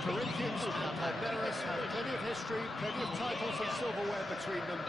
Corinthians and Palmeiras have plenty of history, plenty of titles and silverware between them.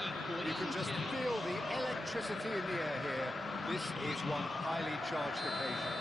You can just feel the electricity in the air here. This is one highly charged occasion.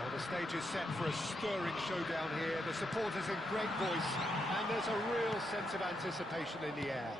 Well, the stage is set for a stirring showdown here. The supporters in great voice, and there's a real sense of anticipation in the air.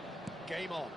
Game on.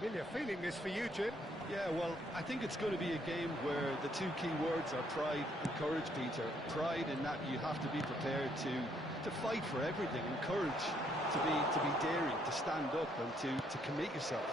Familiar feeling this for you, Jim? Yeah, well, I think it's going to be a game where the two key words are pride and courage, Peter. Pride in that you have to be prepared to fight for everything, and courage to be daring, to stand up and to commit yourself.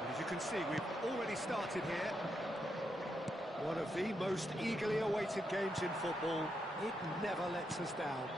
And as you can see, we've already started here. One of the most eagerly awaited games in football. It never lets us down.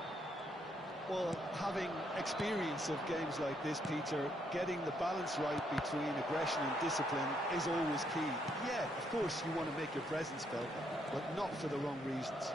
Well, having experience of games like this, Peter, getting the balance right between aggression and discipline is always key. Yeah, of course you want to make your presence felt, but not for the wrong reasons.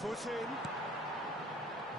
Foot in.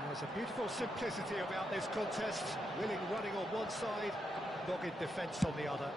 There's a beautiful simplicity about this contest. Willing running on one side, dogged defence on the other.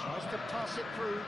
Tries to pass it through.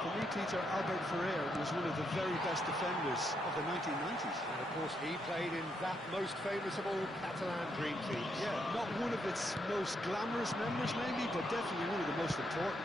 For me, Peter, Albert Ferrer was one of the very best defenders of the 1990s. And of course, he played in that most famous of all Catalan dream teams. Yeah, not one of its most glamorous members, maybe, but definitely one of the most important.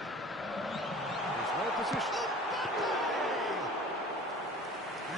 He's well positioned.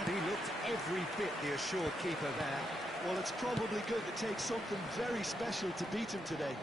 And he looked every bit the assured keeper there. Well, it's probably going to take something very special to beat him today.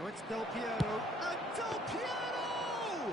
Now it's Del Piero. And Del Piero!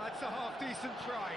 That's a half-decent try.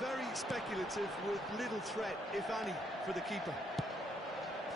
Very speculative with little threat, if any, for the keeper.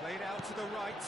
Played out to the right.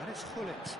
And it's Hullet.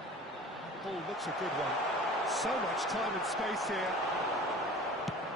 Ball looks a good one. So much time and space here.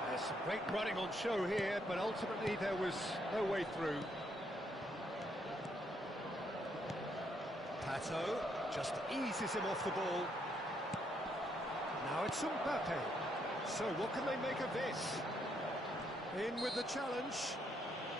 There's some great running on show here, but ultimately there was no way through. Pato just eases him off the ball. Now it's Mbappe. So what can they make of this? In with the challenge.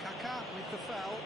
Kaká with the foul.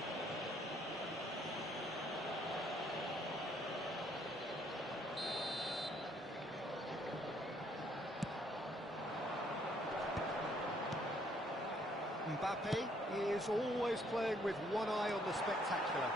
Mbappe is always playing with one eye on the spectacular.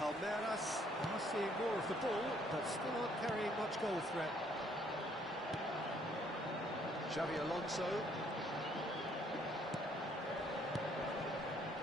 Palmeiras are seeing more of the ball, but still aren't carrying much goal threat. Xavi Alonso.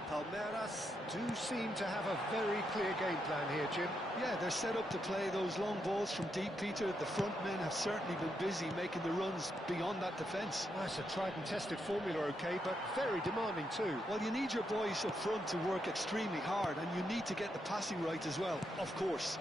Palmeiras do seem to have a very clear game plan here, Jim. Yeah, they're set up to play those long balls from deep, Peter. The front men have certainly been busy making the runs beyond that defence. Well, that's a tried and tested formula, OK, but very demanding too. Well, you need your boys up front to work extremely hard, and you need to get the passing right as well, of course.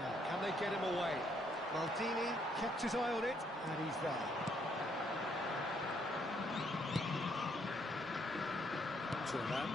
Now, can they get him away? Maldini kept his eye on it, and he's there. Turan.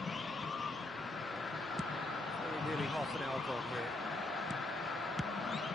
Very nearly half an hour gone here.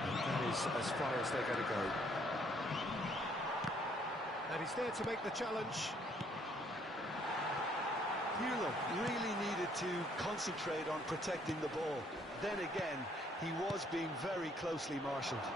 And that is as far as they're going to go. And he's there to make the challenge. Pirlo really needed to concentrate on protecting the ball. Then again, he was being very closely marshalled.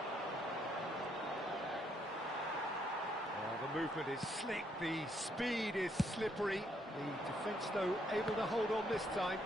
Well, the movement is slick, the speed is slippery. The defence, though, able to hold on this time.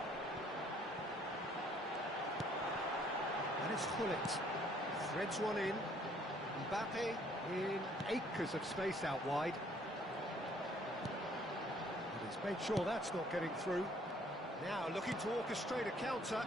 And it's Hullet. Threads one in. Mbappe in acres of space out wide. And he's made sure that's not getting through. Now looking to orchestrate a counter.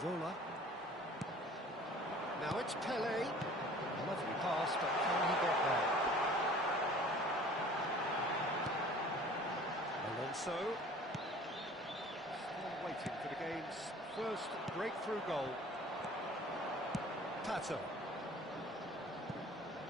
Zola. Now it's Pelé. Lovely pass, but can he get there? Alonso. Still waiting for the game's first breakthrough goal. Pato.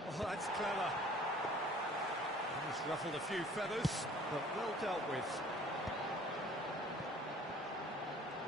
Oh, that's clever. He's ruffled a few feathers, but well dealt with.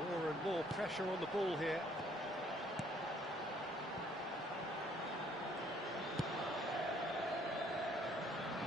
More and more pressure on the ball here.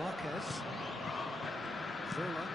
Marquez. Zola.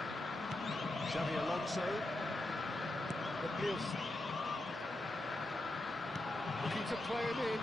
Xavi Alonso. Nielsen. Looking to play him in.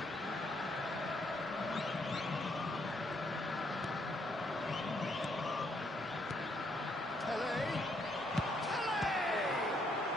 Pele.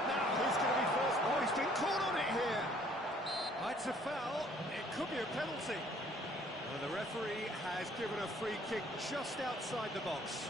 Now, who's going to be first? Oh, he's been caught on it here. It's a foul. It could be a penalty. And the referee has given a free kick just outside the box.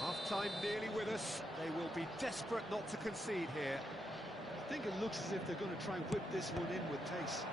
Half-time nearly with us. They will be desperate not to concede here. I think it looks as if they're going to try and whip this one in with pace.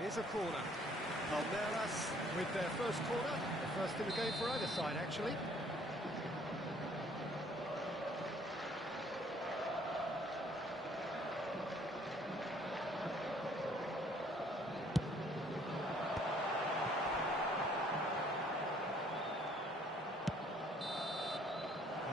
It is a corner. Palmeiras with their first corner. The first in the game for either side, actually.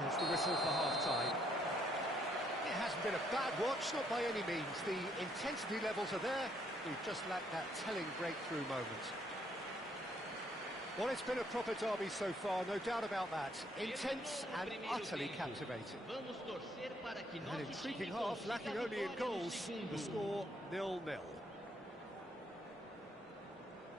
Here's the whistle for half-time. It hasn't been a bad watch, not by any means. The intensity levels are there. We've just lacked that telling breakthrough moment. Well, it's been a proper derby so far, no doubt about that. Intense and utterly captivating. An intriguing half, lacking only in goals. The score 0-0.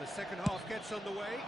The second half gets underway.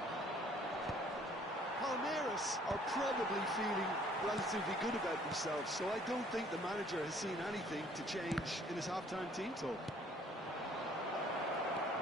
Palmeiras are probably feeling relatively good about themselves, so I don't think the manager has seen anything to change in his half-time team talk.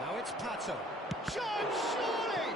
Now it's Pato. Chance, surely!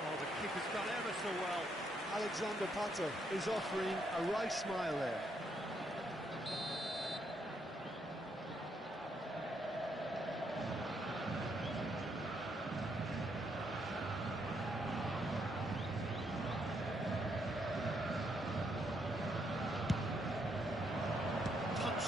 Oh, the keeper's done ever so well. Alexander Pato is offering a right smile there.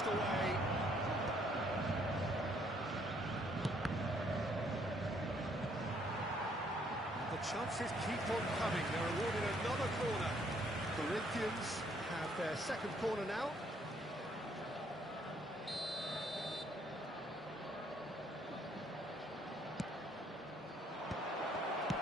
Away. The chances keep on coming. They're awarded another corner. Corinthians have their second corner now.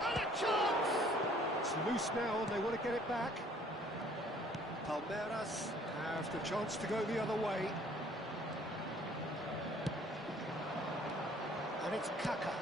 And a chance! It's loose now and they want to get it back. Palmeiras have the chance to go the other way. And it's Kaká.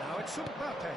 Now it's Mbappe.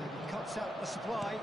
And he cuts out the supply.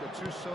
Gattuso.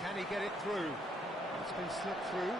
Can he get it through? It's been slipped through.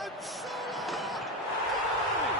And Salah! Goal!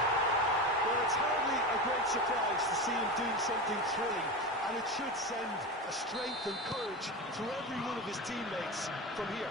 Well, it's hardly a great surprise to see him doing something thrilling, and it should send a strength and courage to every one of his teammates from here.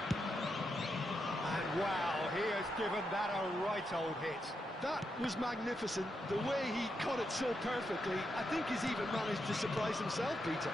And wow, he has given that a right old hit. That was magnificent. The way he cut it so perfectly, I think he's even managed to surprise himself, Peter.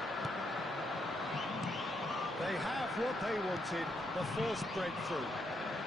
They have what they wanted, the first breakthrough.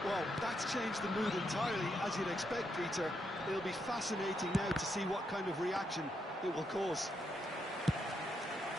Well, that's changed the mood entirely, as you'd expect, Peter. It'll be fascinating now to see what kind of reaction it will cause.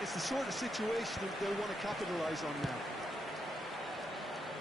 It's the sort of situation they'll want to capitalise on now.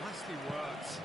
Nicely worked.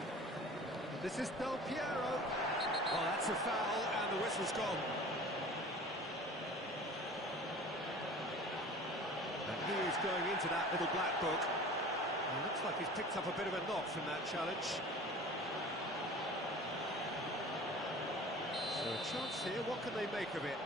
This is Del Piero. Oh, that's a foul, and the whistle's gone. And he is going into that little black book. It looks like he's picked up a bit of a knock from that challenge. So a chance here, what can they make of it?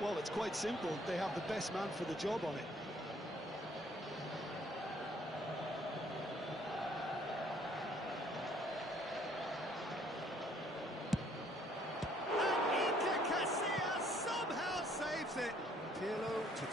Well, it's quite simple. They have the best man for the job on it.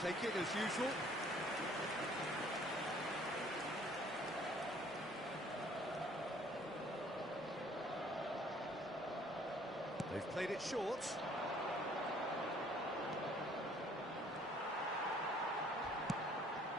take it as usual. They've played it short.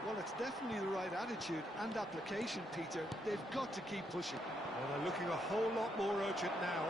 Well, it's definitely the right attitude and application, Peter. They've got to keep pushing. Well, they're looking a whole lot more urgent now.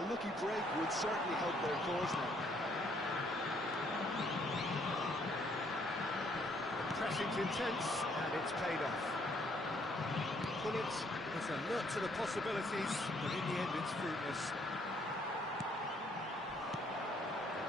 A lucky break would certainly help their cause now. The pressing's intense, and it's paid off. Pullet is alert to the possibilities, but in the end it's fruitless.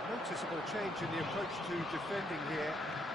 Noticeable change in the approach to defending here.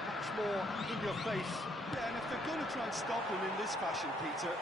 Much more in your face. Yeah, and if they're going to try and stop him in this fashion, Peter,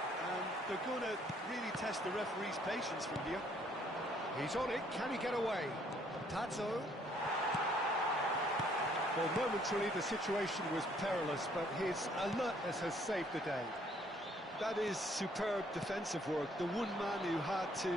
they're going to really test the referee's patience from here. He's on it. Can he get away? Pato. Well, momentarily the situation was perilous, but his alertness has saved the day. That is superb defensive work. The one man who had to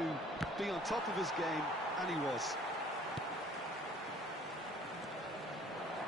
be on top of his game, and he was.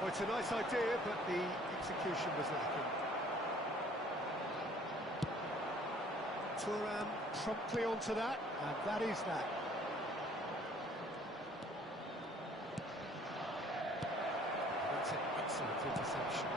Well, it's a nice idea, but the execution was lacking. Thuram promptly onto that, and that is that. That's an excellent interception.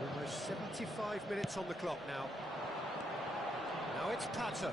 Almost 75 minutes on the clock now. Now it's Pato.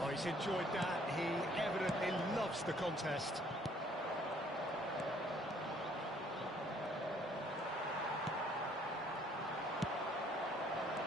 Oh, he's enjoyed that. He evidently loves the contest.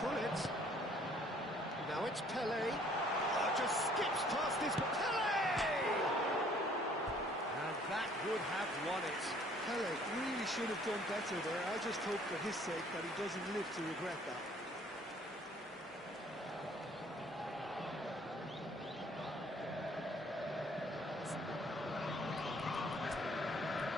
Pullet. Now it's Pele. Oh, just skips past his Pele! And that would have won it. Pele really should have done better there. I just hope for his sake that he doesn't live to regret that.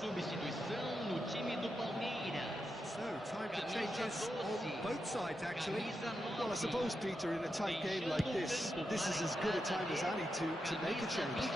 Substituição no time do Palmeiras. So, time for changes on both sides, actually. Well, I suppose, Peter, in a tight game like this is as good a time as any to make a change.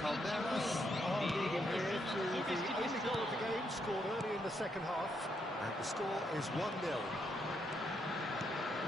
Palmeiras are leading here through the only goal of the game, scored early in the second half, and the score is 1-0.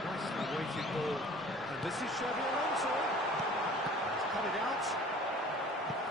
Nicely weighted ball, and this is Xabi Alonso. He's cut it out.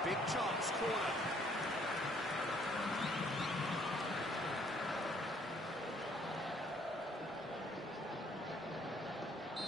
Big chance, corner.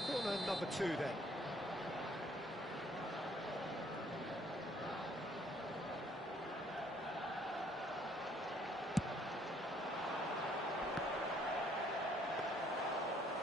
Corner number 2 then.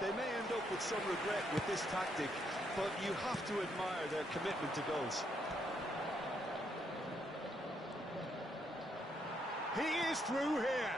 They may end up with some regret with this tactic, but you have to admire their commitment to goals. He is through here.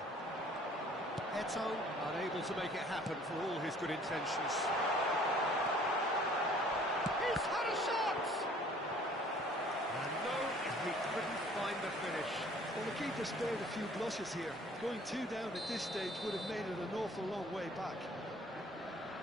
Eto'o unable to make it happen for all his good intentions. He's had a shot! And no, he couldn't find the finish. Well, the keeper spared a few blushes here. Going 2 down at this stage would have made it an awful long way back.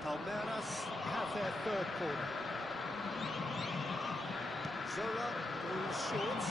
Palmeiras have their third corner. Zola goes short.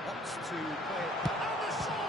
Opts to play it. And the shot!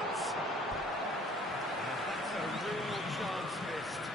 And that's a Real chance missed.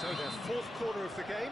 So their fourth corner of the game.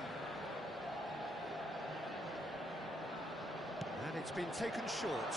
And it's been taken short.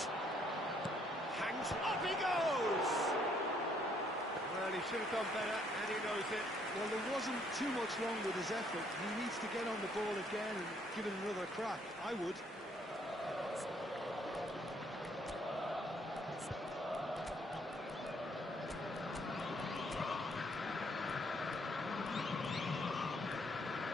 Hangs, up he goes! Well, he should have done better, and he knows it. Well, there wasn't too much wrong with his effort. He needs to get on the ball again and give it another crack. I would.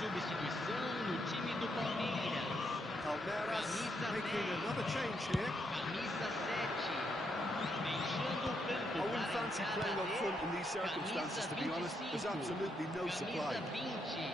Substituição no time do Palmeiras. Palmeiras Camisa making 10. another change here. Camisa 7. Deixando o campo I wouldn't para a fancy entrada playing up de front in these circumstances, to be honest. There's absolutely no supply. Camisa 20.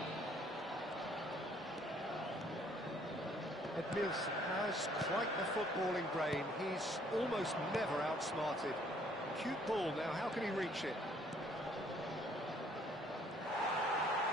Edmilson has quite the footballing brain. He's almost never outsmarted. Cute ball now, how can he reach it?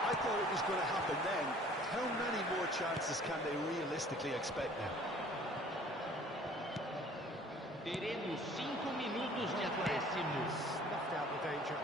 I thought it was going to happen then. How many more chances can they realistically expect now? Teremos 5 minutos de acréscimo. Snuffed out the danger.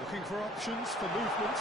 Looking for options for movement.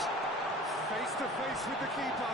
Face to face with the keeper.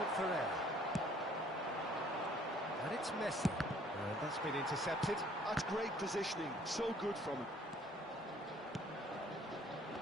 Difera. And it's Messi. And that's been intercepted. That's great positioning. So good from him.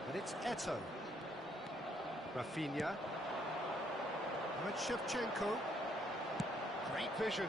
And it's Eto. Rafinha. And Shevchenko. Great vision.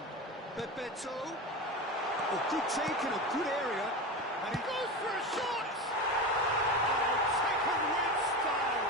Bebeto. Oh, good take in a good area. And he goes for a shot! Oh, taken with style.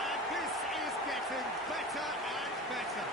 And this is getting better and better.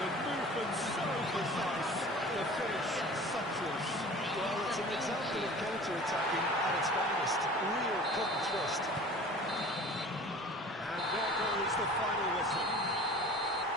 The movement so precise. The finish sumptuous. Well, it's an example of counter-attacking at its finest. Real cut and thrust. And there goes the final whistle.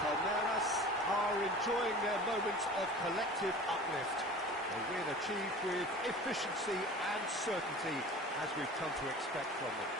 Palmeiras are enjoying their moment of collective uplift. A win achieved with efficiency and certainty, as we've come to expect from them.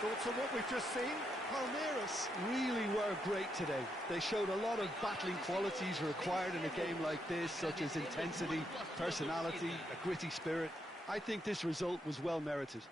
Thoughts on what we've just seen? Palmeiras really were great today. They showed a lot of battling qualities required in a game like this, such as intensity, personality, a gritty spirit. I think this result was well merited.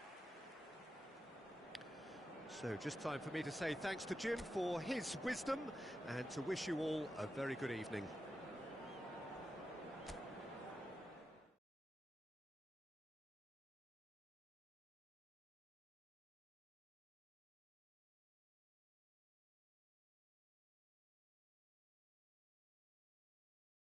So just time for me to say thanks to Jim for his wisdom and to wish you all a very good evening.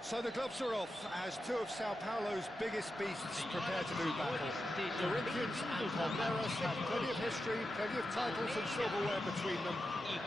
So the gloves are off as two of Sao Paulo's biggest beasts prepare to do battle. Corinthians and Palmeiras have plenty of history, plenty of titles and silverware between them.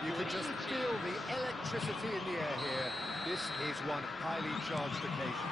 You can just feel the electricity in the air here. This is one highly charged occasion.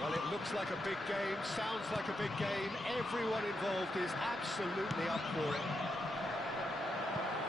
Well, it looks like a big game, sounds like a big game. Everyone involved is absolutely up for it.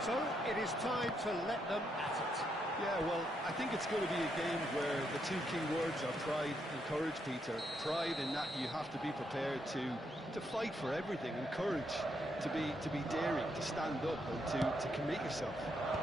So it is time to let them at it. Yeah, well, I think it's going to be a game where the two key words are pride and courage, Peter. Pride in that you have to be prepared to fight for everything, and courage to be daring, to stand up and to commit yourself.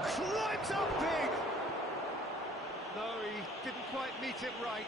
Climbs up big! No, he didn't quite meet it right.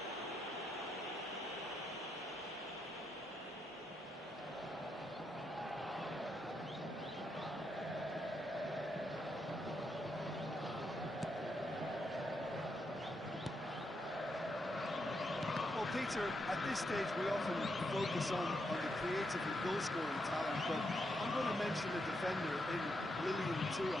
Peter, at this stage we often focus on the creative and goal-scoring talent, but I'm going to mention a defender in Lilian Thuram.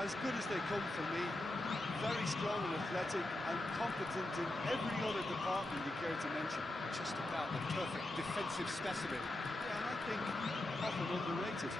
As good as they come for me, very strong and athletic and competent in every other department you care to mention. Just about the perfect defensive specimen. Yeah, and I think often underrated.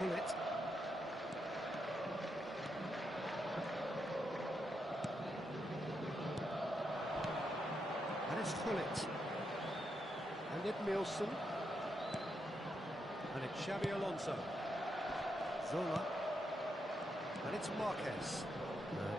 Pull it. And it's Hullet. And it's Nielsen. And it's Xabi Alonso. Zola. And it's Marquez.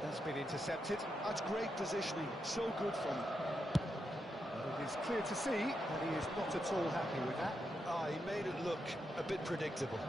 That's been intercepted. That's great positioning. So good from him. But it is clear to see that he is not at all happy with that. He made it look a bit predictable.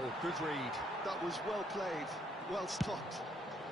Oh, good read. That was well played, well stopped.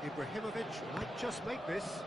Ibrahimovic might just make this.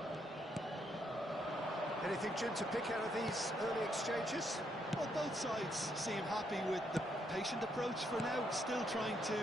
Anything, Jim, to pick out of these early exchanges? Well, both sides seem happy with the patient approach for now, still trying to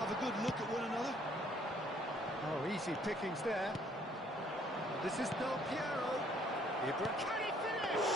have a good look at one another. Oh, easy pickings there. This is Del Piero. Can he finish?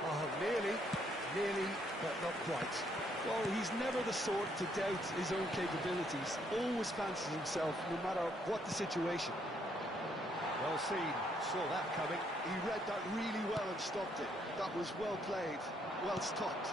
Oh, nearly, but not quite. Well, he's never the sort to doubt his own capabilities. Always fancies himself, no matter what the situation. Well seen. Saw that coming. He read that really well and stopped it. That was well played, well stopped.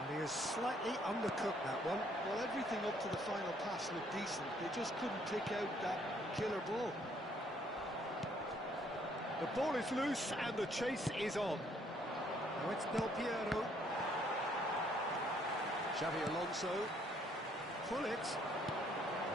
And he has slightly undercooked that one. Well, everything up to the final pass looked decent. They just couldn't pick out that killer ball. The ball is loose and the chase is on. Now it's Del Piero. Xabi Alonso. Pull it.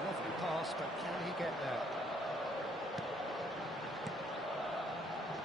Lovely pass, but can he get there?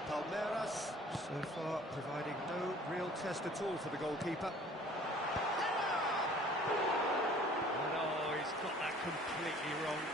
Palmeiras, so far providing no real test at all for the goalkeeper. And oh, he's got that completely wrong.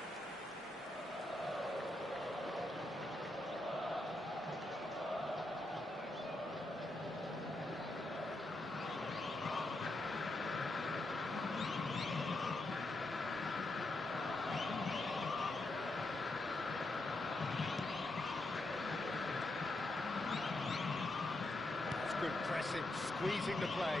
Good pressing, squeezing the play.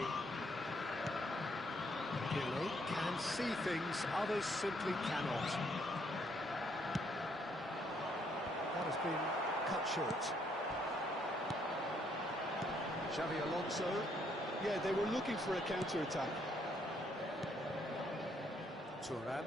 Pirlo can see things others simply cannot. That has been cut short. Xabi Alonso. Yeah, they were looking for a counter-attack. Thuram.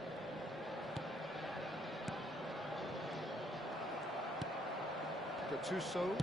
Gattuso.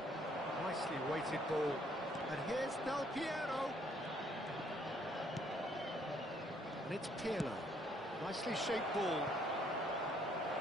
Nicely weighted ball. And here's Del Piero. And it's Pirlo. Nicely shaped ball.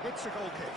Hits a goal kick.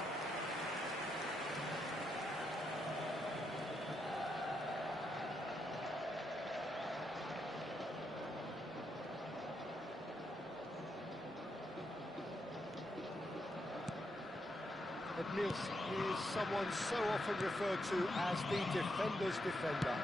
And Nielsen is someone so often referred to as the defender's defender.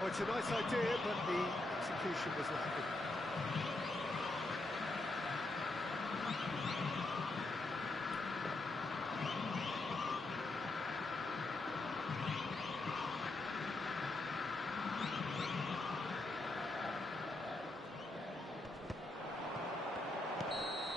Well, it's a nice idea, but the execution execution was lacking.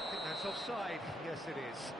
I think that's offside. Yes, it is.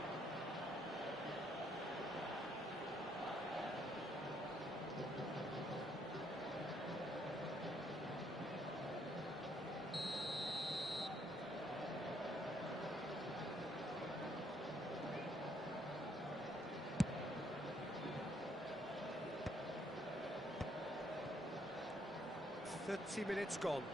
"30 minutes gone.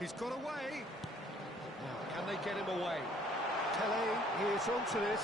He's got away. Now, can they get him away? Pele is onto this.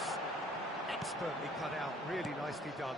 Expertly cut out, really nicely done.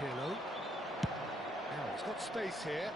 Pirlo. Now, he's got space here.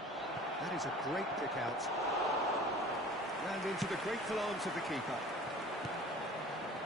That is a great pick out. And into the grateful arms of the keeper.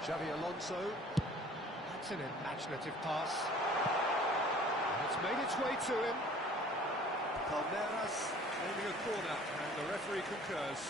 Xavi Alonso. That's an imaginative pass. And it's made its way to him. Palmeiras aiming a corner, and the referee concurs.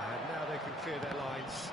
And now they can clear their lines.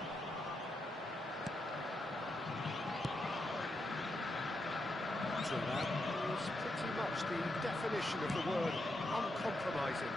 So that is pretty much the definition of the word uncompromising.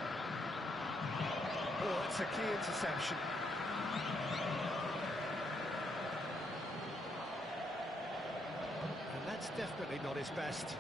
Oh, that's a key interception. That's definitely not his best.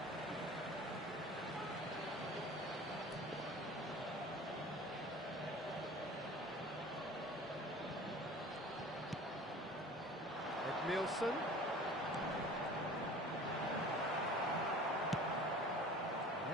Nielsen.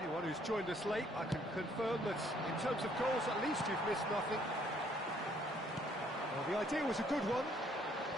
Anyone who's joined us late, I can confirm that in terms of goals, at least you've missed nothing. Well, the idea was a good one.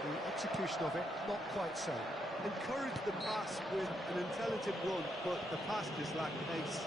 The execution of it, not quite so. Encouraged the pass with an intelligent run, but the pass just lacked pace.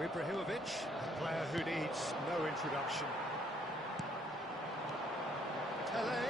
Ibrahimovic, a player who needs no introduction. Pele.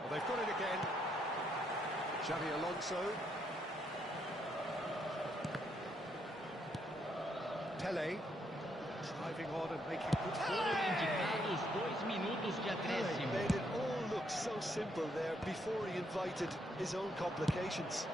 Well, they've got it again. Xavi Alonso. Pele. Driving on and making good Foram play. indicados 2 minutos de acréscimo. Made it all look so simple there before he invited his own complications.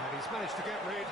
And he's managed to get rid.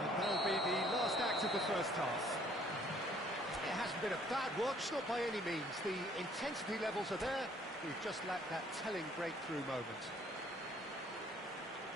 And that'll be the last act of the first half. It hasn't been a bad watch, not by any means. The intensity levels are there. We've just lacked that telling breakthrough moment.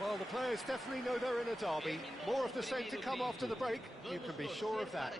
Well, the players definitely know they're in a derby. More of the same to come after the break, you can be sure of that.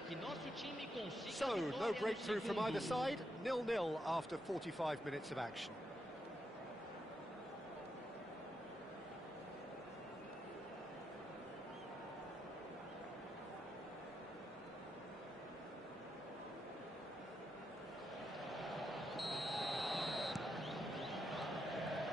So, no breakthrough from either side, 0-0 after 45 minutes of action.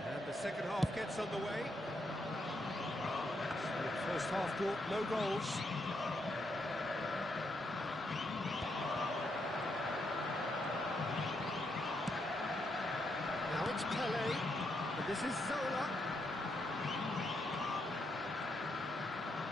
And the second half gets underway. First half brought no goals. Now it's Pele, and this is Zola.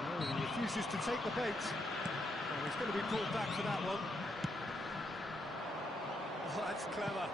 Oh, he refuses to take the bait. Oh, he's going to be pulled back for that one. Oh, that's clever.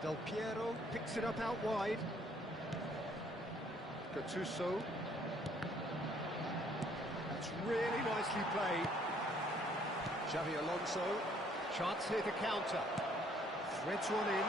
Del Piero picks it up out wide. Gattuso. Really nicely played. Xavi Alonso. Chance here to counter. Threads one in.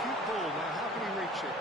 Cute ball now. How can he reach it?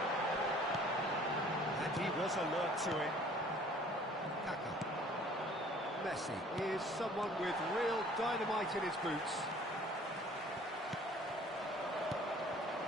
And he was alert to it. Kaka. Messi is someone with real dynamite in his boots.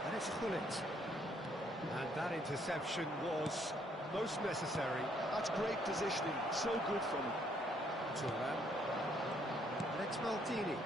And it's Gullit. And that interception was most necessary. That's great positioning, so good from him. Turan. It's Maldini.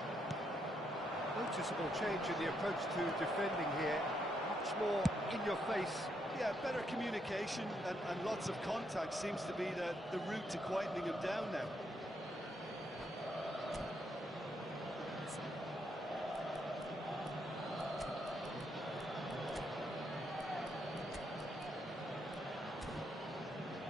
Noticeable change in the approach to defending here. Much more in your face. Yeah, better communication and lots of contact seems to be the route to quietening him down now.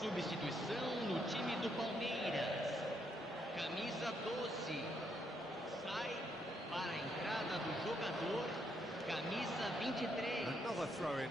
Substituição no time do Palmeiras. Camisa 12. Sai para a entrada do jogador. Camisa 23. Another throw-in.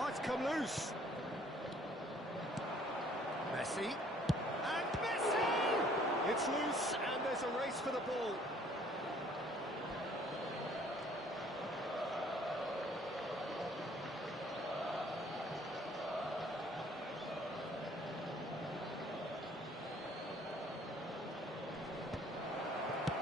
Oh, it's come loose. Messi. And Messi! It's loose, and there's a race for the ball.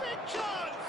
Big chance!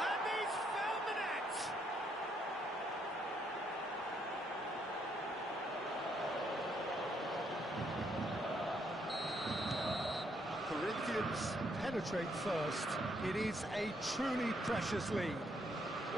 And he's found the net! Corinthians penetrate first. It is a truly precious lead.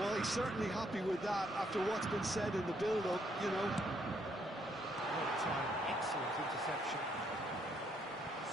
Well, he's certainly happy with that after what's been said in the build-up, you know. Well timed, excellent interception.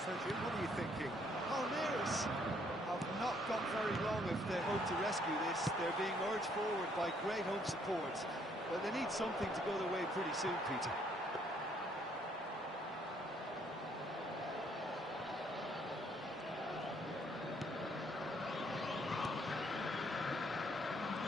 So, Jim, what are you thinking? Palmeiras have not got very long if they hope to rescue this. They're being urged forward by great home support. Well, they need something to go their way pretty soon, Peter.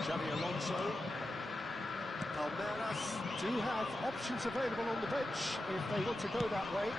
Xabi Alonso. Palmeiras do have options available on the bench if they want to go that way.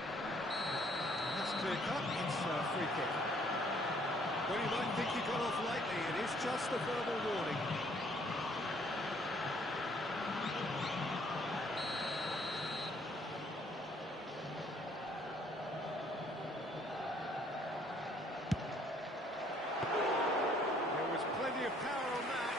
That's clear cut. It's a free kick. Well, you might think he got off lightly. It is just a verbal warning. There was plenty of power on that.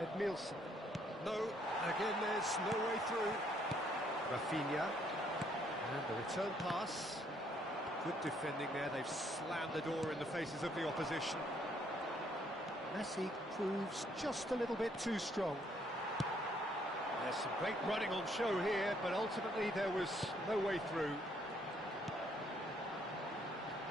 Edmilson. No, again there's no way through. Rafinha. And the return pass. Good defending there, they've slammed the door in the faces of the opposition. Messi proves just a little bit too strong. There's some great running on show here, but ultimately there was no way through.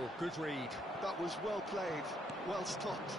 Oh, good read. That was well played, well stopped.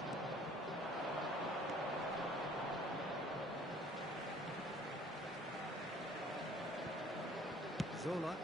Zola.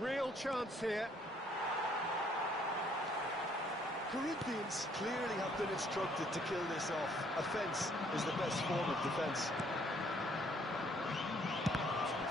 Real chance here. Corinthians clearly have been instructed to kill this off. Offence is the best form of defence.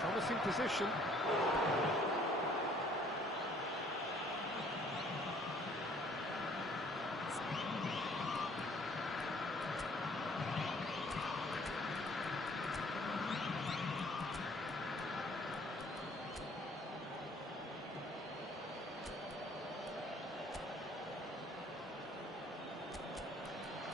Promising position.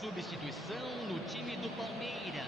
Substituição no time do Palmeiras.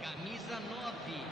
Camisa 9.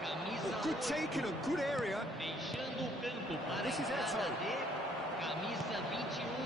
Camisa Oh, good take in a good area. Deixando o campo para This a is entrada Eto. de camisa 21.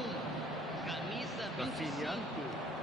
Rafinha.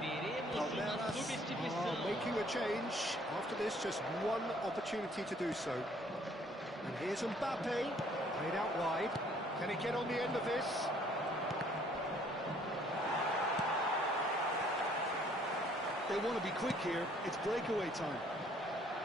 25, teremos uma Palmeiras substituição. are making a change. After this, just one opportunity to do so. And here's Mbappe, played out wide. Can he get on the end of this? They want to be quick here. It's breakaway time.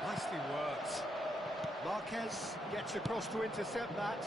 Nicely worked. Marquez gets across to intercept that.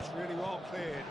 It's really well cleared.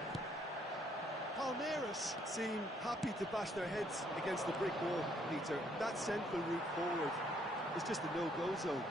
Palmeiras seem happy to bash their heads against the brick wall, Peter. That central route forward is just a no-go zone.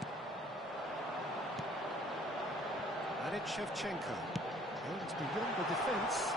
And it's Shevchenko. Aims beyond the defence.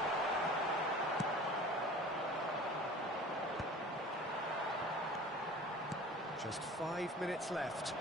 Just 5 minutes left.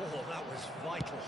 Oh, that was vital.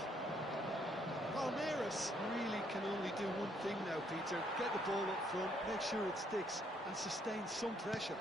Palmeiras really can only do one thing now, Peter. Get the ball up front, make sure it sticks, and sustain some pressure.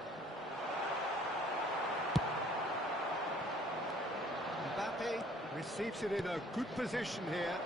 Mbappe receives it in a good position here.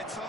Eto.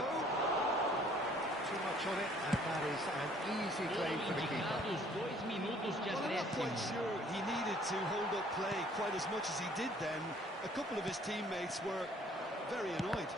Too much on it, and that is an easy claim for the keeper. Indicados 2 minutos de Well, I'm not quite acréscimo. sure he needed to hold up play quite as much as he did then. A couple of his teammates were very annoyed.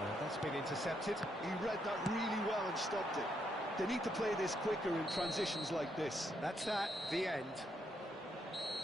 Well, that's been intercepted. He read that really well and stopped it. They need to play this quicker in transitions like this. That's that, the end.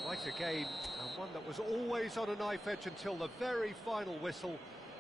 Quite a game, and one that was always on a knife edge until the very final whistle.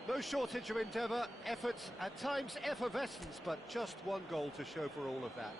No shortage of endeavour, effort, at times effervescence, but just one goal to show for all of that.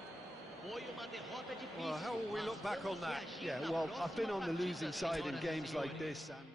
Foi uma derrota difícil. Well, how will we mas look back vamos on that? reagir Yeah, na well, I've been próxima on the partida, losing side in senhoras e games like senhores. this, and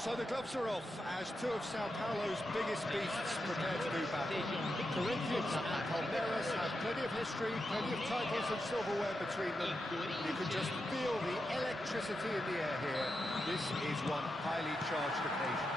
So the gloves are off as two of Sao Paulo's biggest beasts prepare to do battle. Corinthians and Palmeiras have plenty of history, plenty of titles and silverware between them. You can just feel the electricity in the air here. This is one highly charged occasion.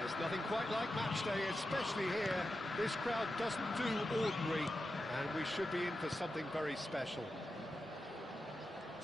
There's nothing quite like match day, especially here. This crowd doesn't do ordinary, and we should be in for something very special.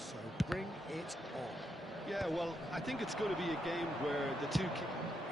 So bring it on. Yeah, well, I think it's going to be a game where the two...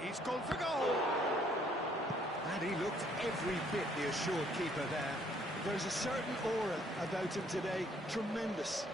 He's gone for goal! And he looked every bit the assured keeper there. There's a certain aura about him today. Tremendous.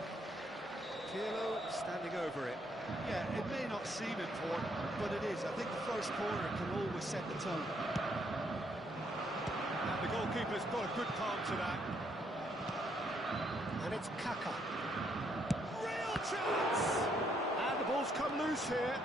Pirlo standing over it. Yeah, it may not seem important, but it is. I think the first corner can always set the tone. And the goalkeeper's got a good palm to that. And it's Kaka. Real chance! And the ball's come loose here.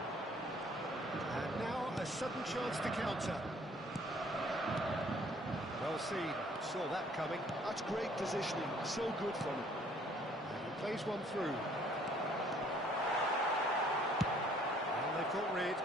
And now a sudden chance to counter. Well seen, saw that coming. That's great positioning, so good from him. And he plays one through. And they've got rid.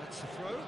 That's the throw.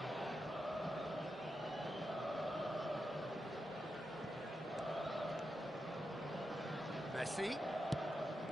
Messi.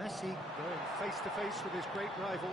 Messi going face-to-face with his great rival.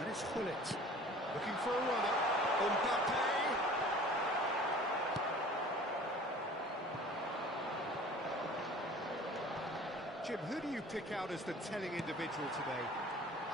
And it's Hullet, looking for a runner. Mbappe! Jim, who do you pick out as the telling individual today?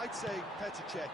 I'd say Petr Cech.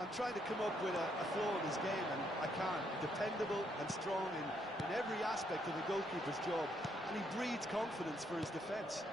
I'm trying to come up with a flaw in his game, and I can't. Dependable and strong in every aspect of the goalkeeper's job, and he breeds confidence for his defence.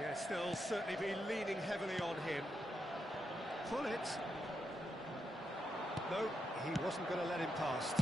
Yes, they'll certainly be leaning heavily on him. Hullet. No, he wasn't going to let him pass.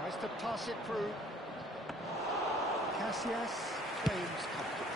Tries to pass it through. Casillas claims comfort.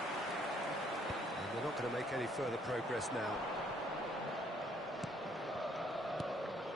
And they're not going to make any further progress now.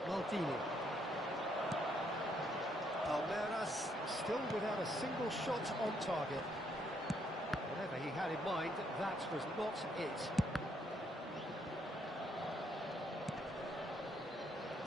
Maldini. Palmeiras still without a single shot on target. Whatever he had in mind, that was not it.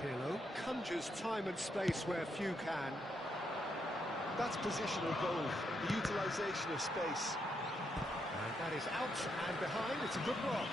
Pirlo conjures time and space where few can. That's positional goal, the utilisation of space. And that is out and behind, it's a good block.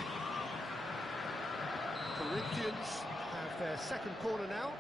Corinthians have their second corner now.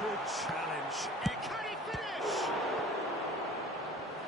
Good challenge. Can he finish?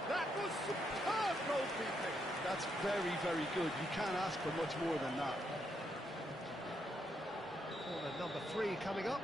That was superb goalkeeping. That's very, very good. You can't ask for much more than that. Corner number 3 coming up.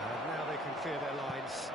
And now they can clear their lines.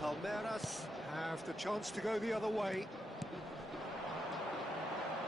Palmeiras have the chance to go the other way.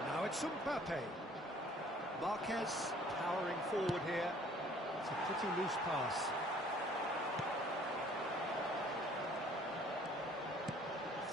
Now it's Mbappe. Marquez powering forward here. It's a pretty loose pass.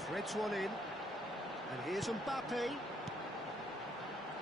Threads one in. And here's Mbappe.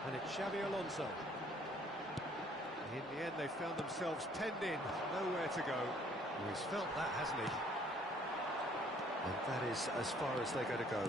And it's Xabi Alonso. In the end, they found themselves penned in. Nowhere to go. He's felt that, hasn't he? And that is as far as they're going to go.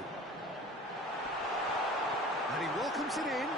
And he welcomes it in.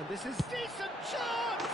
And this is decent chance!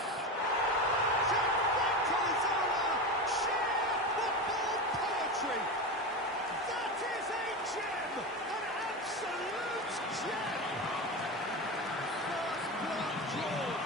Gianfranco Zola! Sheer football poetry! That is a gem! An absolute gem! First blood drawn!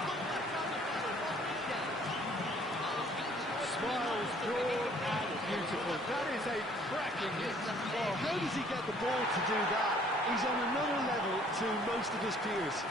Smiles drawn and beautiful. That is a cracking hit. Oh, how does he get the ball to do that? He's on another level to most of his peers.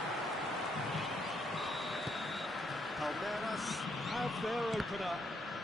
Palmeiras have their opener.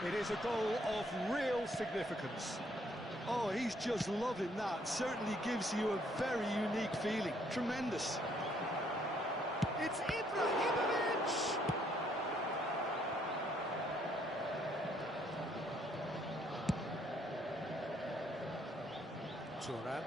It is a goal of real significance. Oh, he's just loving that. Certainly gives you a very unique feeling. Tremendous. It's Ibrahimovic! Thuram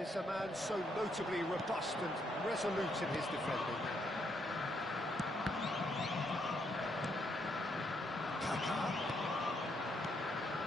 is a man so notably robust and resolute in his defending.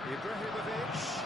Ibrahimovic.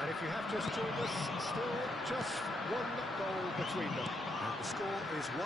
And if you have just joined us, still just one goal between them. And the score is 1-0.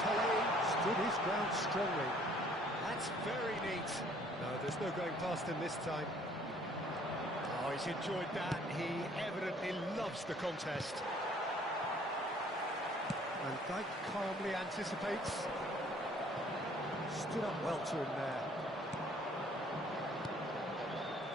Pelé stood his ground strongly. That's very neat. No, there's no going past him this time. Oh, he's enjoyed that. He evidently loves the contest. And Dijk calmly anticipates. Stood up well to him there.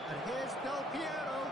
And here's Del Piero!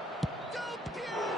Del Piero!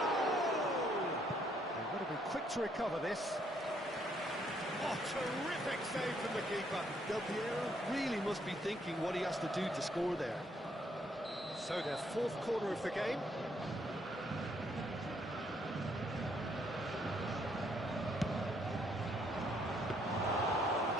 They've got to be quick to recover this. Oh, terrific save from the keeper. Del Piero really must be thinking what he has to do to score there. So their fourth quarter of the game.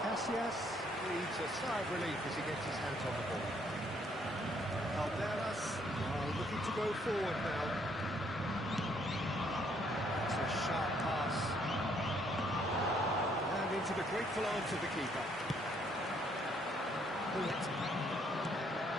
Casillas needs a sigh of relief as he gets his hands on the ball. Alderas looking to go forward now. That's a sharp pass. And into the grateful arms of the keeper. Bullet.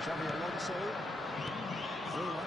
Xavi Alonso. Zola.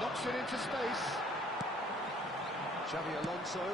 Knocks it into space. Xavi Alonso.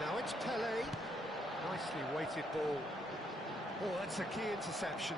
Now it's Pelé. Nicely weighted ball. Oh, that's a key interception.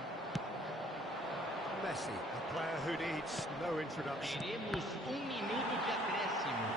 Messi, a player who needs no introduction. Teremos minuto de acréscimo.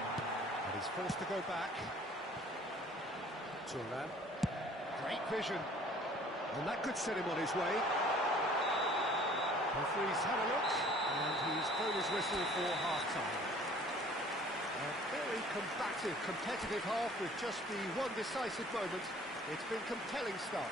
And he's forced to go back. Thuram. Great vision. And that could set him on his way. Referee's had a look, and he's blown his whistle for half-time. A very combative, competitive half with just the one decisive moment. It's been compelling stuff.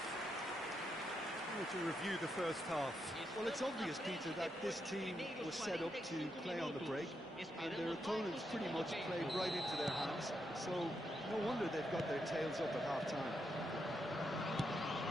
To review the first half. Well, it's obvious, Peter, that this team was set up to play on the break, and their opponents pretty much played right into their hands, so no wonder they've got their tails up at half-time.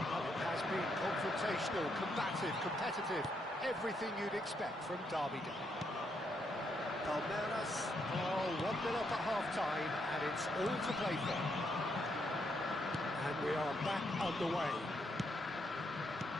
Well, it has been confrontational, combative, competitive, everything you'd expect from Derby Day. Palmeiras, 1-0 up at half-time, and it's all to play for. And we are back underway.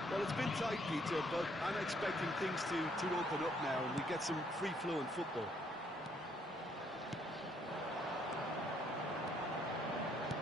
Well, it's been tight, Peter, but I'm expecting things to open up now and we get some free-flowing football.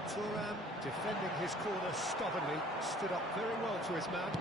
Thuram, defending his corner stubbornly, stood up very well to his man.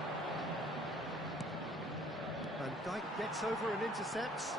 And Dijk gets over and intercepts.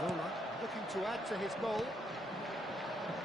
Zola looking to add to his goal.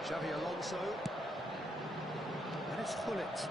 Xavi Alonso. And it's Hullet.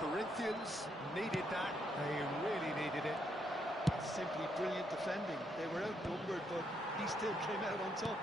Corinthians needed that. They really needed it. Simply brilliant defending. They were outnumbered, but he still came out on top.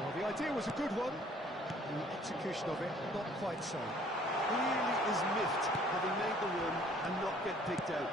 Well, the idea was a good one. The execution of it, not quite so. Really is miffed having made the run and not get picked out.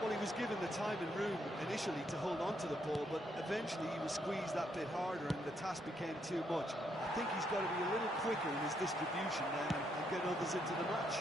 Well, he was given the time and room initially to hold on to the ball, but eventually he was squeezed that bit harder and the task became too much. I think he's got to be a little quicker in his distribution then and get others into the match.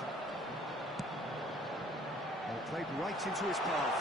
Well, played right into his path.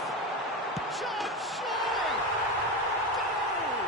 Shot! Surely! Goal!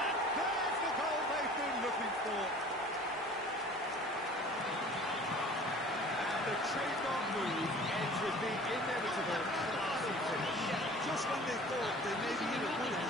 And there's the goal they've been looking for. And the trademark move ends with the inevitable classy finish. Just when they thought they may be in a winner,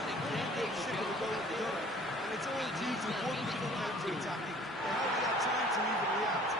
they sick of the goal at the other. And it's all due to wonderful counter-attacking. They hardly had time to even react.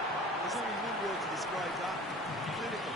There's only one word to describe that: clinical.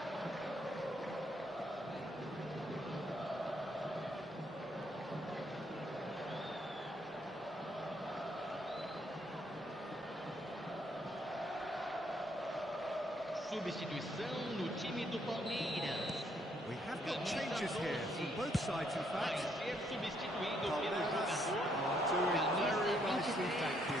Substituição no time do Palmeiras. We have got changes here from both sides, in Vai fact. ser substituído pelo Palmeiras jogador are doing very camisa nicely, 23. thank you.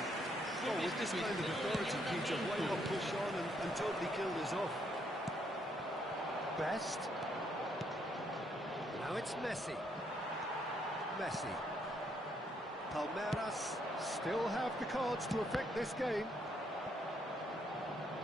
Well, with this kind of authority, Peter, why not push on and totally kill this off? Best. Now it's Messi. Messi. Palmeiras still have the cards to affect this game.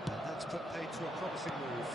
And that's put paid to a promising move.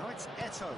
Now it's Eto'o.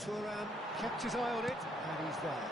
Thuram kept his eye on it, and he's there.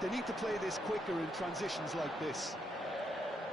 They need to play this quicker in transitions like this.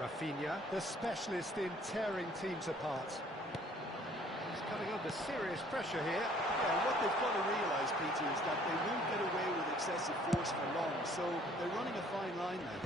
Rafinha, the specialist in tearing teams apart. He's coming under serious pressure here. Yeah, what they've got to realise, Peter, is that they won't get away with excessive force for long, so they're running a fine line now.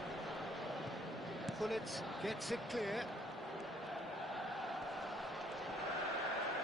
Pullet gets it clear.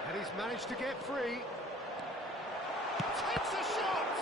And he's managed to get free. Takes a shot!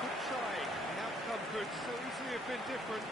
Good try. The outcome could so easily have been different.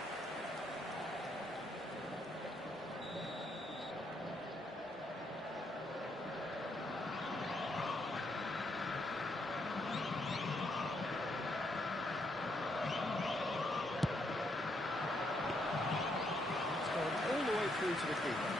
It's gone all the way through to the keeper.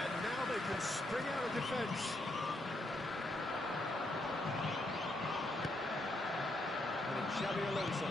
And now they can spring out of defence. Xabi Alonso.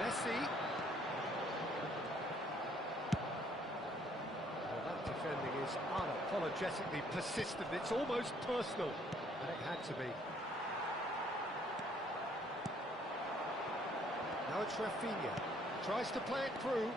Messi. Well, that defending is unapologetically persistent. It's almost personal. And it had to be. Now it's Rafinha. Tries to play it through.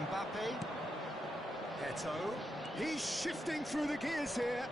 Mbappe. Eto'o. He's shifting through the gears here.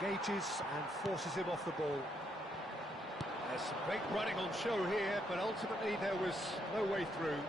Engages and forces him off the ball. There's some great running on show here, but ultimately there was no way through.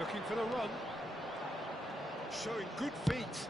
Looking for the run. Showing good feet.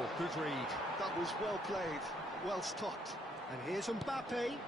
Oh, good read. That was well played, well stopped. And here's Mbappe.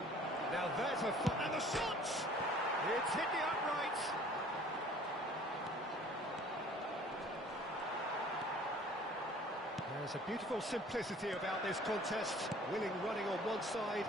Now there's a and the shot! It's hit the upright. There's a beautiful simplicity about this contest. Willing running on one side,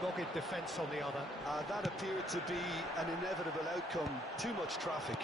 dogged defence on the other. That appeared to be an inevitable outcome. Too much traffic.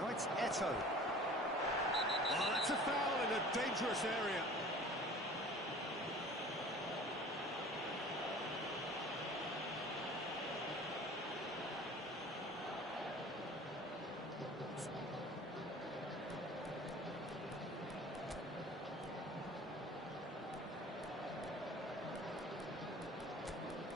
Now it's Eto'o. Oh, that's a foul in a dangerous area.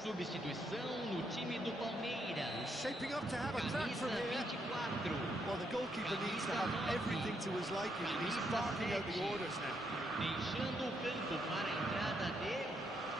Substituição no time do Palmeiras. Shaping up to have a crack Camisa from here. 24. Well, the goalkeeper needs to have everything to his liking, and he's barking out the orders now. Deixando o campo para a entrada de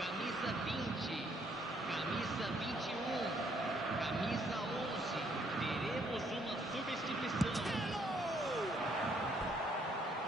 camisa 20, camisa 21, camisa 11. Teremos uma substituição.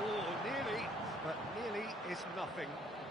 Oh, nearly, but nearly is nothing.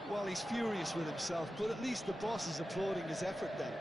Well, he's furious with himself, but at least the boss is applauding his effort then.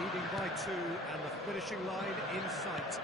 Leading by 2 and the finishing line in sight.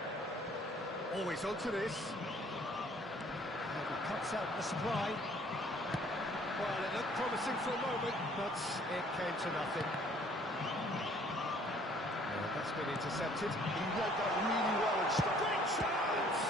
Always onto this. And he cuts out the supply. Well, it looked promising for a moment, but it came to nothing. Well, that's been intercepted. He read that really well and stopped. Great chance!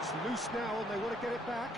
It's loose now and they want to get it back.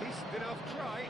Decent enough try.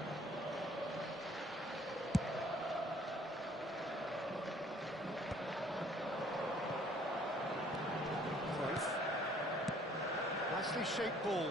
Nicely shaped ball.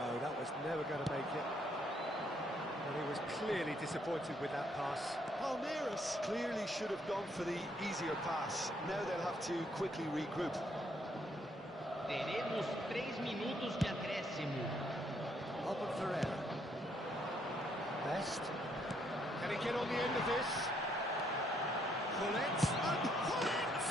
No, that was never going to make it. And he was clearly disappointed with that pass. Palmeiras clearly should have gone for the easier pass. Now they'll have to quickly regroup. Teremos 3 minutos de acréscimo. Difera. Best. Can he get on the end of this? Hullet. And Hullet!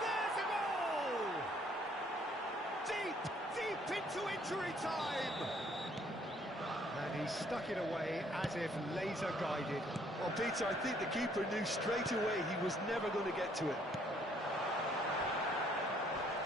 There's a goal! Deep into injury time! And he stuck it away as if laser guided. Well, Peter, I think the keeper knew straight away he was never going to get to it.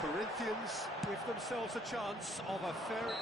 Corinthians give themselves a chance of a fair...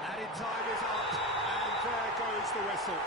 Added time is up, and there goes the whistle.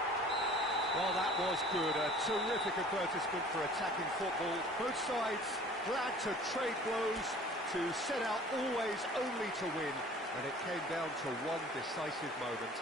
Well, that was good. A terrific advertisement for attacking football. Both sides glad to trade blows, to set out always only to win, and it came down to one decisive moment.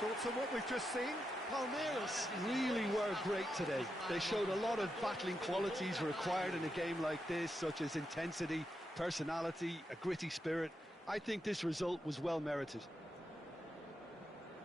Thoughts on what we've just seen? Palmeiras really were great today. They showed a lot of battling qualities required in a game like this, such as intensity, personality, a gritty spirit. I think this result was well merited.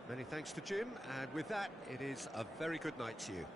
Many thanks to Jim, and with that, it is a very good night to you.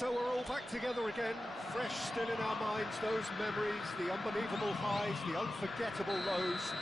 So we're all back together again, fresh still in our minds, those memories, the unbelievable highs, the unforgettable lows.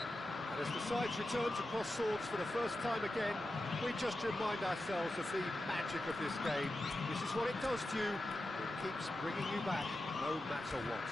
And as the sides return to cross swords for the first time again, we just remind ourselves of the magic of this game. This is what it does to you. It keeps bringing you back, no matter what.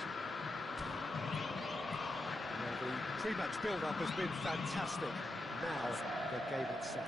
The pre-match build-up has been fantastic. Now, the game itself.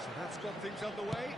So that's got things underway.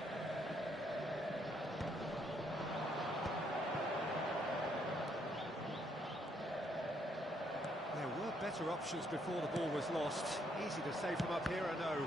There were better options before the ball was lost. Easy to say from up here, I know.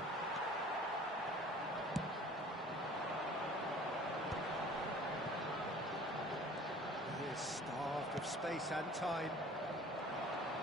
Starved of space and time.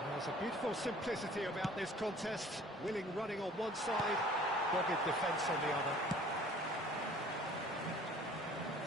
There's a beautiful simplicity about this contest. Willing running on one side, dogged defence on the other.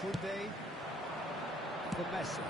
Kunde for Messi.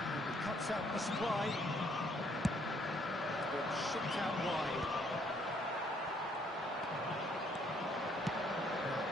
And he cuts out the supply. But shipped out wide.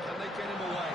Can they get him away?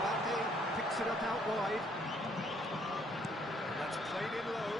Balada picks it up out wide. Played in low.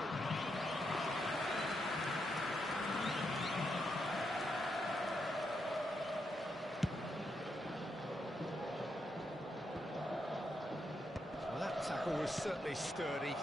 Well, that tackle was certainly sturdy.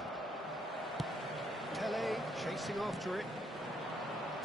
Pele chasing after it.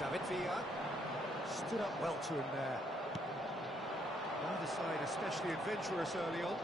Difera stood up well to him there. Neither side especially adventurous early on.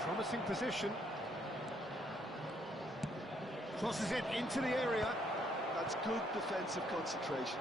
Promising position. Crosses it into the area. That's good defensive concentration.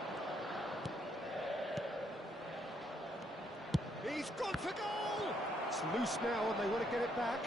He's gone for goal! It's loose now and they want to get it back.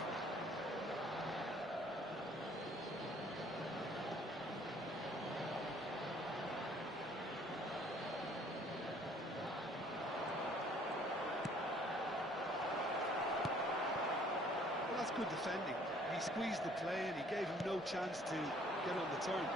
That's good defending. He squeezed the play and he gave him no chance to get on the turn.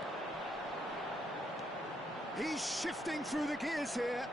He's shifting through the gears here.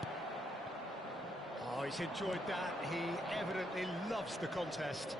Oh, he's enjoyed that. He evidently loves the contest.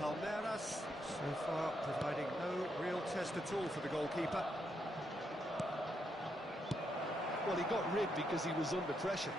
Palmeiras, so far, providing no real test at all for the goalkeeper. Well, he got rid because he was under pressure.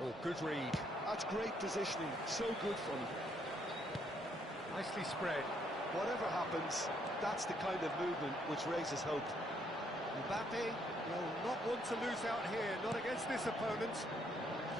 Oh, good read. That's great positioning, so good for him. Nicely spread. Whatever happens, that's the kind of movement which raises hope. Mbappe will not want to lose out here, not against this opponent.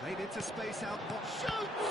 Played into space out, but shoots!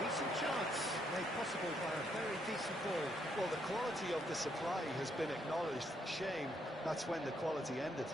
Decent chance, made possible by a very decent ball. Well, the quality of the supply has been acknowledged. Shame, that's when the quality ended.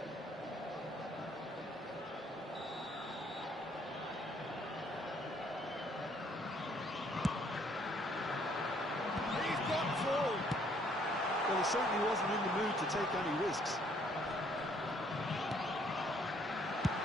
Well, he certainly wasn't in the mood to take any risks.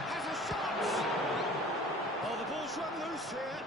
Has a shot! Oh, the ball's run loose here.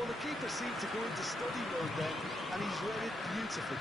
Well, the keeper seemed to go into study mode then, and he's read it beautifully.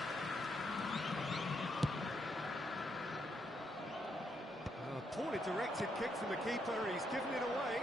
Poorly directed kick from the keeper, he's given it away.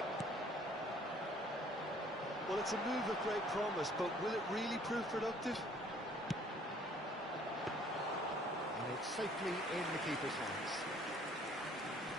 Well, it's a move of great promise, but will it really prove productive? It's safely in the keeper's hands.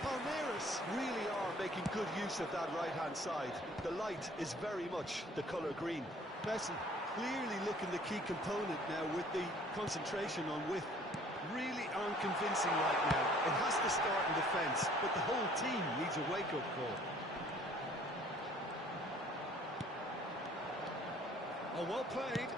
Palmeiras really are making good use of that right-hand side. The light is very much the colour green. Messi clearly looking the key component now with the concentration on width. Really aren't convincing right now. It has to start in defence, but the whole team needs a wake-up call. Oh, well played.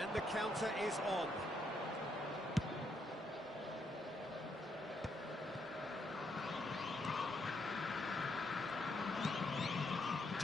And the counter is on.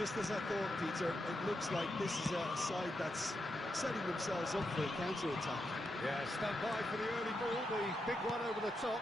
just as I thought, Peter. It looks like this is a side that's setting themselves up for a counter-attack. Yeah, stand by for the early ball, the big one over the top.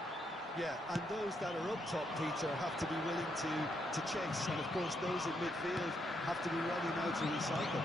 Yeah, and those that are up top, Peter, have to be willing to chase, and of course those in midfield have to be ready now to recycle.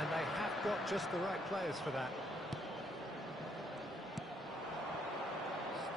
And they have got just the right players for that.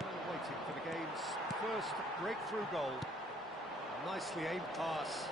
Still waiting for the game's first breakthrough goal. A nicely aimed pass.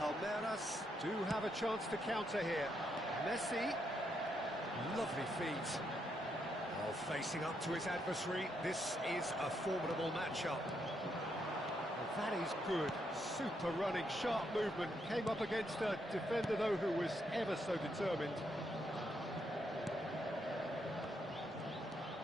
Palmeiras do have a chance to counter here. Messi, lovely feet. While facing up to his adversary, this is a formidable matchup. Well, that is good. Super running, sharp movement. Came up against a defender, though, who was ever so determined.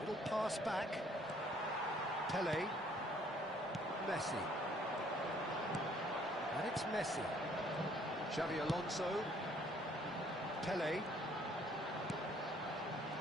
Little pass back. Pele. Messi. And it's Messi. Xavi Alonso. Pele.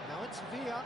Now it's Villa.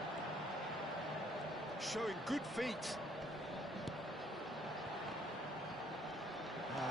Showing good feet.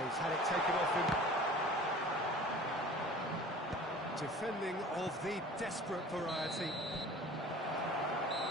He's had it taken off him. Defending of the desperate variety.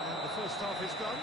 And the first half is done.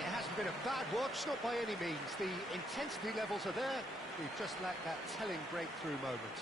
It hasn't been a bad watch, not by any means. The intensity levels are there. We've just lacked that telling breakthrough moment.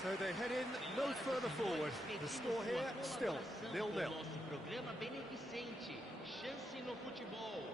So they head in no further forward. The score here, still 0-0. Nosso programa beneficente, Chance no Futebol.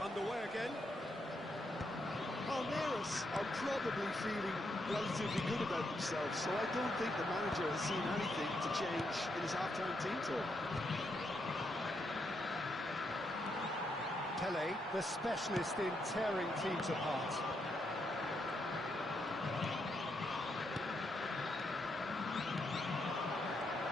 Underway again. Palmeiras are probably feeling relatively good about themselves, so I don't think the manager has seen anything to change in his half-time team talk. Pele, the specialist in tearing teams apart.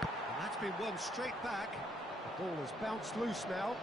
And that's been won straight back. The ball has bounced loose now.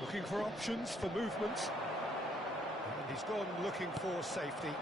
Looking for options for movement. And he's gone looking for safety.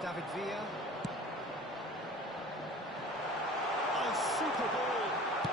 David Villa. Oh, super ball.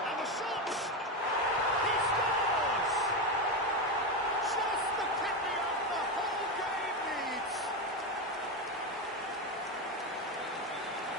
And the shot! He scores! Just the pick-me-up the whole game needs.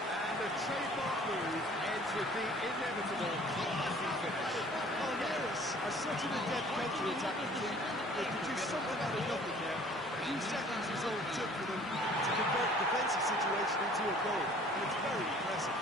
And the trademark move ends with the inevitable classy finish. Palmeiras are such an adept counter-attacking team. They produced something out of nothing there. A few seconds was all it took for them to convert the defensive situation into a goal, and it's very impressive.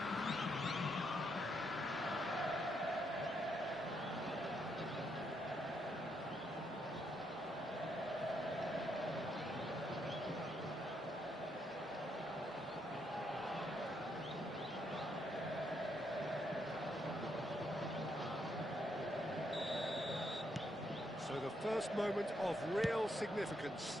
So the first moment of real significance.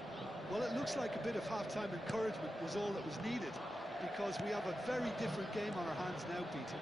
Well, it looks like a bit of half-time encouragement was all that was needed, because we have a very different game on our hands now, Peter.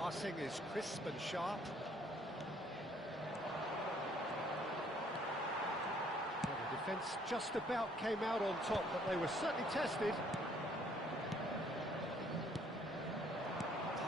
Passing is crisp and sharp. Well, the defence just about came out on top, but they were certainly tested.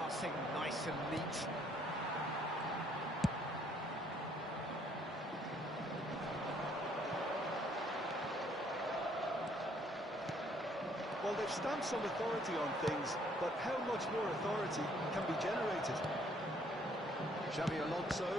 Passing nice and neat. Well, they've stamped some authority on things, but how much more authority can be generated? Xavi Alonso.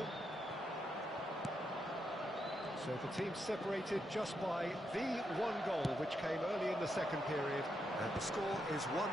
So the team separated just by the one goal, which came early in the second period. And the score is 1-0.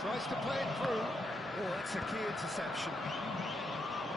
Tries to play it through. Oh, that's a key interception.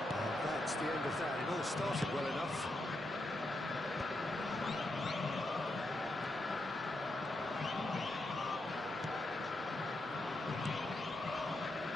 And that's the end of that. It all started well enough.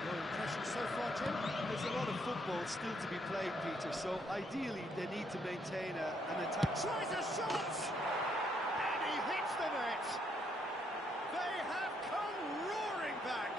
Your impression so far, Jim? There's a lot of football still to be played, Peter, so ideally they need to maintain an attack. Tries a shot! And he hits the net! They have come roaring back!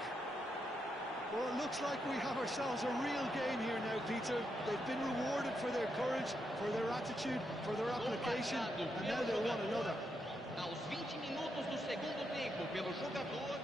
Well, it looks like we have ourselves a real game here now, Peter. They've been rewarded for their courage, for their attitude, for their application, and now they want another. Aos 20 minutos do segundo tempo, pelo jogador,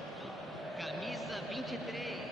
camisa 23.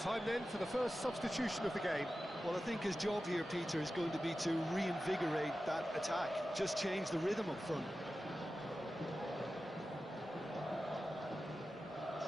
Time then for the first substitution of the game. Well, I think his job here, Peter, is going to be to reinvigorate that attack. Just change the rhythm up front.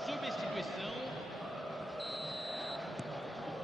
Substituição.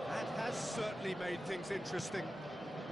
That has certainly made things interesting.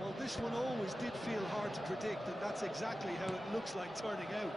Well, this one always did feel hard to predict, and that's exactly how it looks like turning out.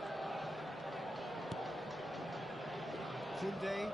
Kunde.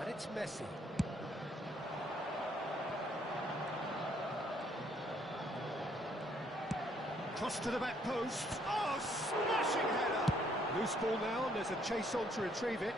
And it's Messi. Cross to the back post. Oh, smashing header! Loose ball now, and there's a chase on to retrieve it.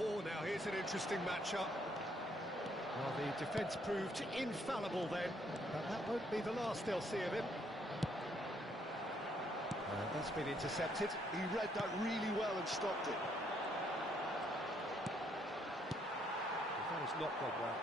Oh, now here's an interesting matchup. Well, the defence proved infallible then, but that won't be the last they'll see of him. And that's been intercepted. He read that really well and stopped it. That has not gone well.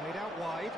Played out wide.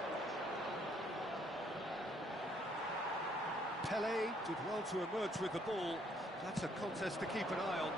Pele did well to emerge with the ball. That's a contest to keep an eye on.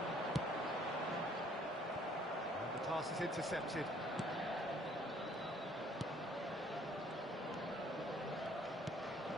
And the pass is intercepted.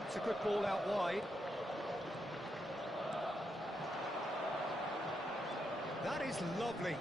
It's a good ball out wide. That is lovely.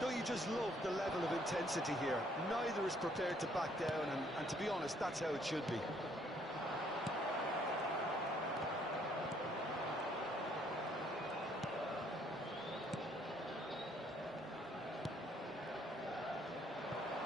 Don't you just love the level of intensity here? Neither is prepared to back down, and to be honest, that's how it should be.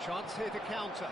Chance here to counter.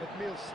Edmilson.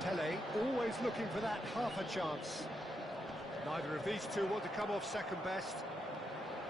Pele always looking for that half a chance. Neither of these two want to come off second best.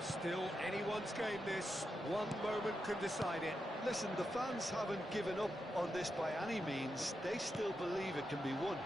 Still anyone's game this. One moment can decide it. Listen, the fans haven't given up on this by any means. They still believe it can be won.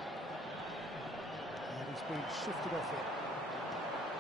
And he's been shifted off it.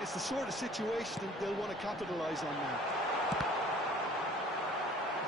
It's the sort of situation they'll want to capitalise on now.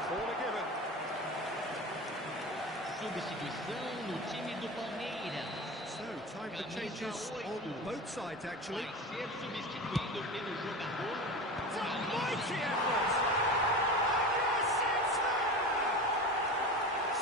Corner given. Substituição no time do Palmeiras. So, time for changes on both sides, actually. Vai ser substituído pelo jogador. It's a mighty effort! And yes, it's there!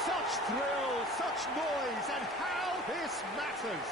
Such thrill, such noise, and how this matters!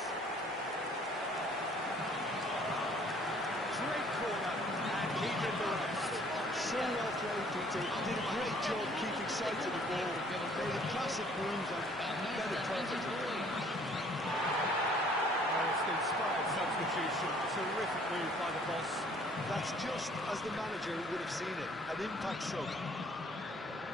Great corner, and he did the rest. So well played, Peter. Did a great job keeping sight of the ball. Made a classic move and got it perfectly. Oh, it's an inspired substitution. Terrific move by the boss. That's just as the manager would have seen it. An impact sub.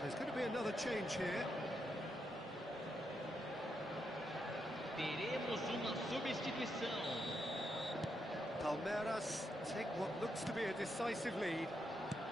There's going to be another change here. Teremos uma substituição. Palmeiras take what looks to be a decisive lead.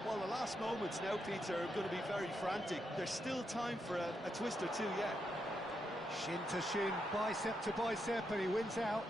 Well, the last moments now, Peter, are going to be very frantic. There's still time for a twist or two yet. Shin to shin, bicep to bicep, and he wins out.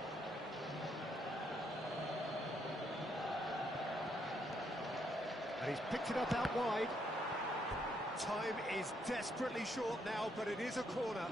And he's picked it up out wide. Time is desperately short now, but it is a corner.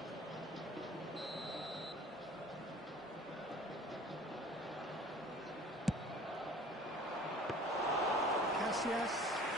Casillas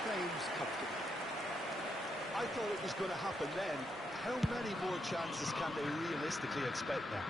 claims comfortably. I thought it was going to happen then. How many more chances can they realistically expect now?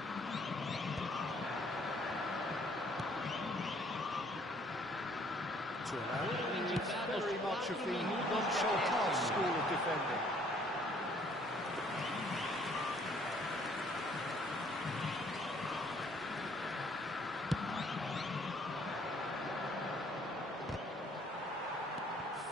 To allow is very much of the nonchalant school of defending.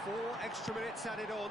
Four extra minutes added on.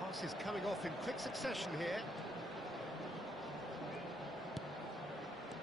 Pass is coming off in quick succession here.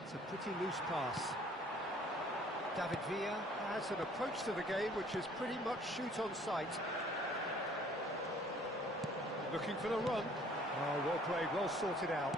It's a pretty loose pass. David Villa has an approach to the game which is pretty much shoot on sight. Looking for the run. Oh, well played, well sorted out.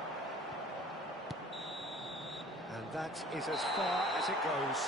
And that is as far as it goes.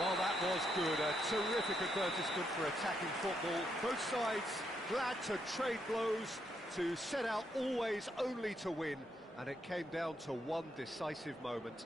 Well, that was good. A terrific advertisement for attacking football. Both sides glad to trade blows, to set out always only to win. And it came down to one decisive moment.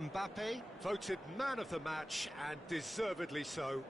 Mbappe voted man of the match, and deservedly so.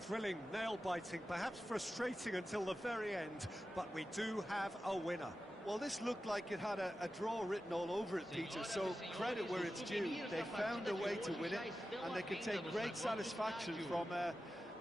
Thrilling, nail-biting, perhaps frustrating until the very end, but we do have a winner. Well, this looked like it had a draw written all over it, Peter, so credit where it's due. They found a way to win it, and they can take great satisfaction from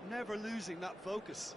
never losing that focus.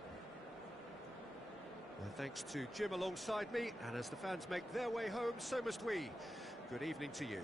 Well, thanks to Jim alongside me, and as the fans make their way home, so must we. Good evening to you.